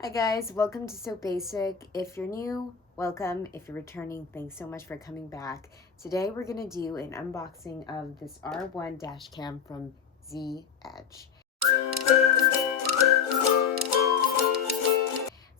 Hi guys, welcome to So Basic. If you're new, welcome. If you're returning, thanks so much for coming back. Today we're going to do an unboxing of this R1 Dashcam from Z-Edge.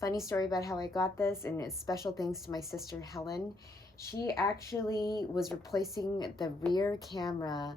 Funny story about how I got this, and a special thanks to my sister Helen. She actually was replacing the rear camera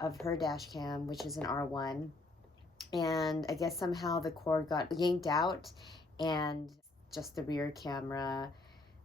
of her Dashcam, which is an R1, and I guess somehow the cord got yanked out and just the rear camera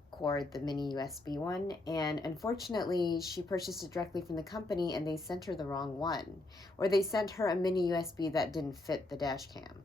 cord, the mini USB one, and unfortunately she purchased it directly from the company and they sent her the wrong one, or they sent her a mini USB that didn't fit the dash cam.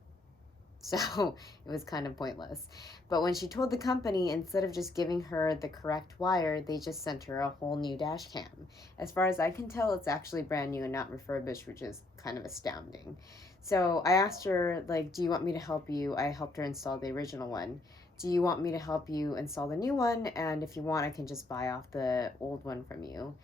So it was kind of pointless. But when she told the company, instead of just giving her the correct wire, they just sent her a whole new dash cam. As far as I can tell, it's actually brand new and not refurbished, which is kind of astounding. So I asked her, like, do you want me to help you? I helped her install the original one. Do you want me to help you install the new one? And if you want, I can just buy off the old one from you.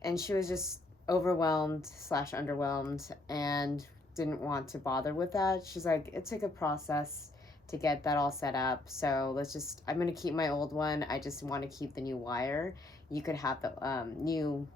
And she was just overwhelmed slash underwhelmed and didn't want to bother with that. She's like, it took a process to get that all set up. So I'm going to keep my old one. I just want to keep the new wire. You could have the new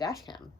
dash cam.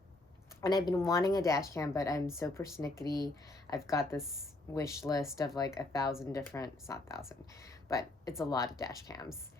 And I've been wanting a dash cam, but I'm so persnickety. I've got this wish list of like 1,000 different, it's not 1,000, but it's a lot of dash cams.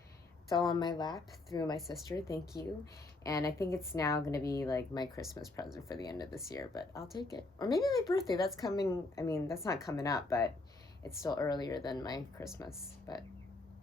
Fell on my lap through my sister, thank you. And I think it's now gonna be like my Christmas present for the end of this year, but I'll take it. Or maybe my birthday, that's coming, I mean, that's not coming up, but it's still earlier than my Christmas, but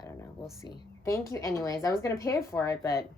I don't know, we'll see. Thank you anyways. I was gonna pay for it, but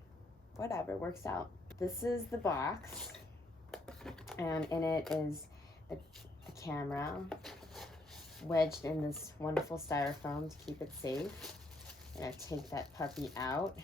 whatever, works out. This is the box, and in it is the camera wedged in this wonderful styrofoam to keep it safe. I'm gonna take that puppy out.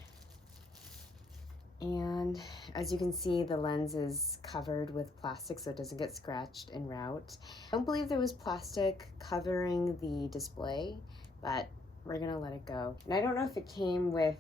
And as you can see, the lens is covered with plastic so it doesn't get scratched en route. I don't believe there was plastic covering the display, but we're gonna let it go. And I don't know if it came with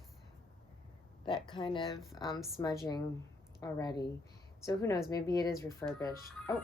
that kind of smudging already. So who knows, maybe it is refurbished. Oh,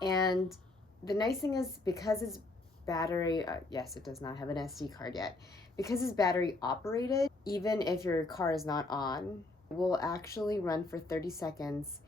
and the nice thing is, because it's battery, yes, it does not have an SD card yet. Because it's battery operated, even if your car is not on, will actually run for 30 seconds,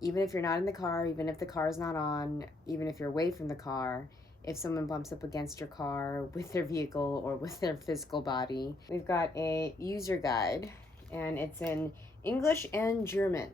even if you're not in the car, even if the car is not on, even if you're away from the car, if someone bumps up against your car with their vehicle or with their physical body. We've got a user guide, and it's in English and German.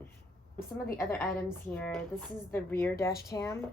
Some of the other items here, this is the rear dash cam,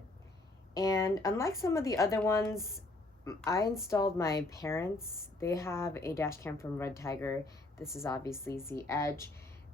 and unlike some of the other ones, I installed my parents. They have a dash cam from Red Tiger. This is obviously Z-Edge.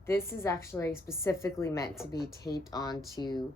This is actually specifically meant to be taped onto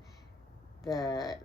the,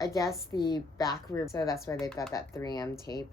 I guess, the back rear. So that's why they've got that 3M tape.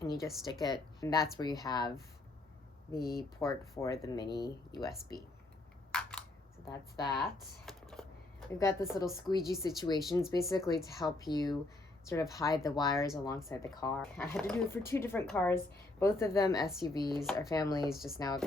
And you just stick it, and that's where you have the port for the mini USB. So that's that. We've got this little squeegee situation. It's basically to help you sort of hide the wires alongside the car. I had to do it for 2 different cars, both of them SUVs. Our family is just now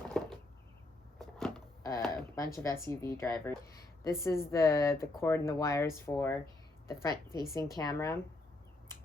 a bunch of SUV drivers. This is the cord and the wires for the front-facing camera.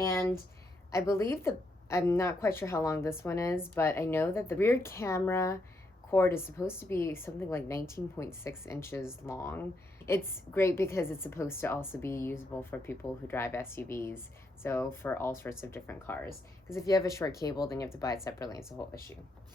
And I believe I'm not quite sure how long this one is, but I know that the rear camera cord is supposed to be something like 19.6 inches long. It's great because it's supposed to also be usable for people who drive SUVs, so for all sorts of different cars. Because if you have a short cable, then you have to buy it separately. It's a whole issue.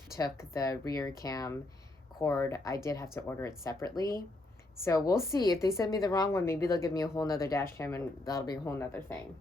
Took the rear cam cord. I did have to order it separately. So we'll see. If they send me the wrong one, maybe they'll give me a whole nother dash cam and that'll be a whole nother thing.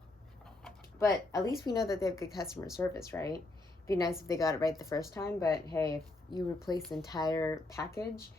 But at least we know that they have good customer service, right? It'd be nice if they got it right the first time, but hey, if you replace the entire package,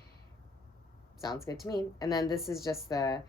sounds good to me. And then this is just the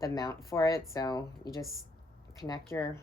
mount for it, so you just connect your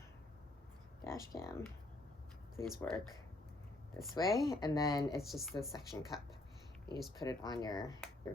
dash cam, please work, this way, and then it's just the suction cup. You just put it on your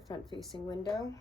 front-facing window.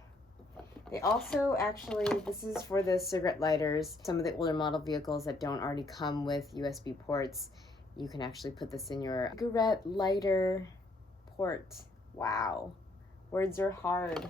They also actually, this is for the cigarette lighters. Some of the older model vehicles that don't already come with USB ports, you can actually put this in your cigarette lighter port. Wow, words are hard.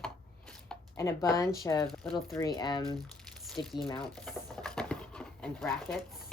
And a bunch of little 3M sticky mounts and brackets.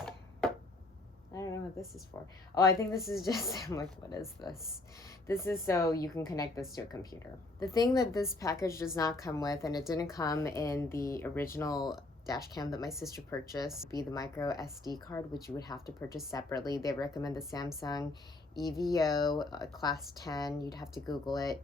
I don't know what this is for. Oh, I think this is just, I'm like, what is this? This is so you can connect this to a computer. The thing that this package does not come with, and it didn't come in the original dash cam that my sister purchased, be the micro SD card, which you would have to purchase separately. They recommend the Samsung EVO class 10. You'd have to Google it.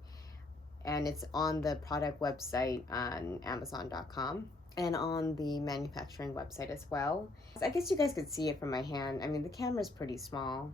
And it's on the product website on Amazon.com and on the manufacturing website as well. I guess you guys could see it from my hand. I mean, the camera's pretty small.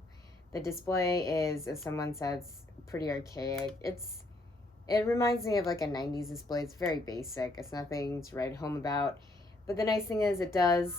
The display is, as someone says, pretty archaic. It reminds me of like a 90s display. It's very basic. It's nothing to write home about. But the nice thing is it does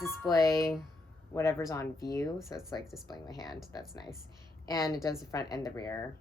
display whatever's on view. So it's like displaying my hand. That's nice. And it does the front and the rear.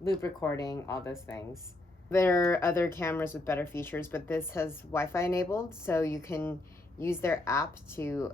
Loop recording, all those things. There are other cameras with better features, but this has Wi-Fi enabled, so you can use their app to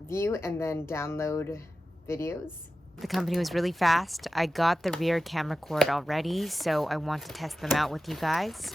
view and then download videos. The company was really fast. I got the rear camera cord already, so I want to test them out with you guys.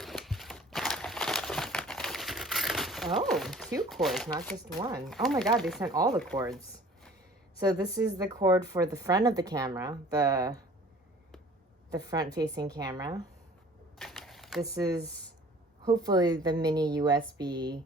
Oh, 2 cords, not just 1. Oh my god, they sent all the cords. So this is the cord for the front of the camera, the front-facing camera. This is hopefully the mini USB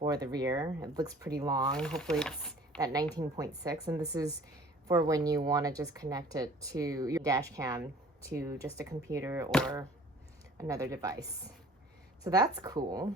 for the rear. It looks pretty long. Hopefully it's at 19.6, and this is for when you want to just connect it to your dash cam to just a computer or another device. So that's cool.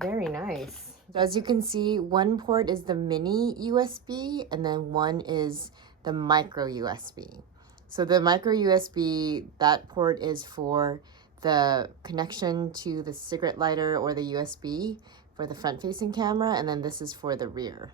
Very nice. So as you can see, one port is the mini USB and then one is the micro USB. So the micro USB, that port is for the connection to the cigarette lighter or the USB for the front-facing camera, and then this is for the rear.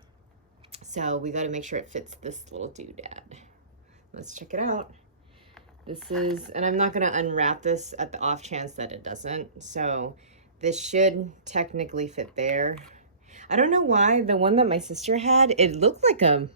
So we got to make sure it fits this little doodad. Let's check it out. This is, and I'm not going to unwrap this at the off chance that it doesn't. So this should technically fit there. I don't know why the one that my sister had, it looked like a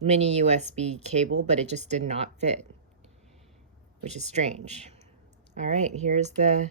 mini USB cable, but it just did not fit, which is strange. All right, here's the,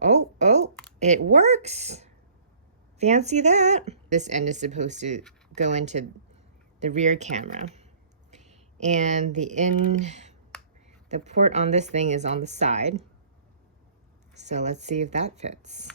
oh, it works. Fancy that. This end is supposed to go into the rear camera. And the port on this thing is on the side. So let's see if that fits.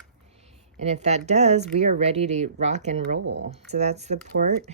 And if that does, we are ready to rock and roll. So that's the port.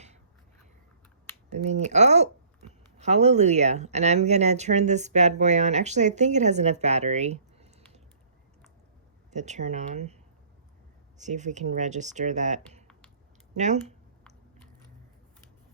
The mini, oh, hallelujah. And I'm gonna turn this bad boy on. Actually, I think it has enough battery to turn on. See if we can register that. No?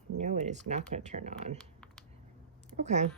No, it is not gonna turn on. Okay.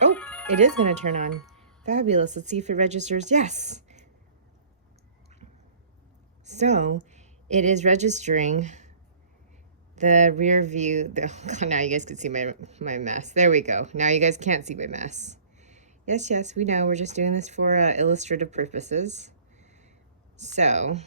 Oh, it is gonna turn on. Fabulous. Let's see if it registers. Yes. So it is registering the rear view. Now you guys can see my mess. There we go. Now you guys can't see my mess. Yes, we know. We're just doing this for illustrative purposes. So,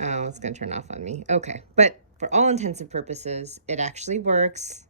oh, it's going to turn off on me. Okay, but for all intents and purposes, it actually works.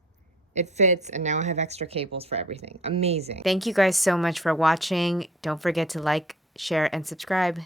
It fits, and now I have extra cables for everything. Amazing. Thank you guys so much for watching. Don't forget to like, share, and subscribe.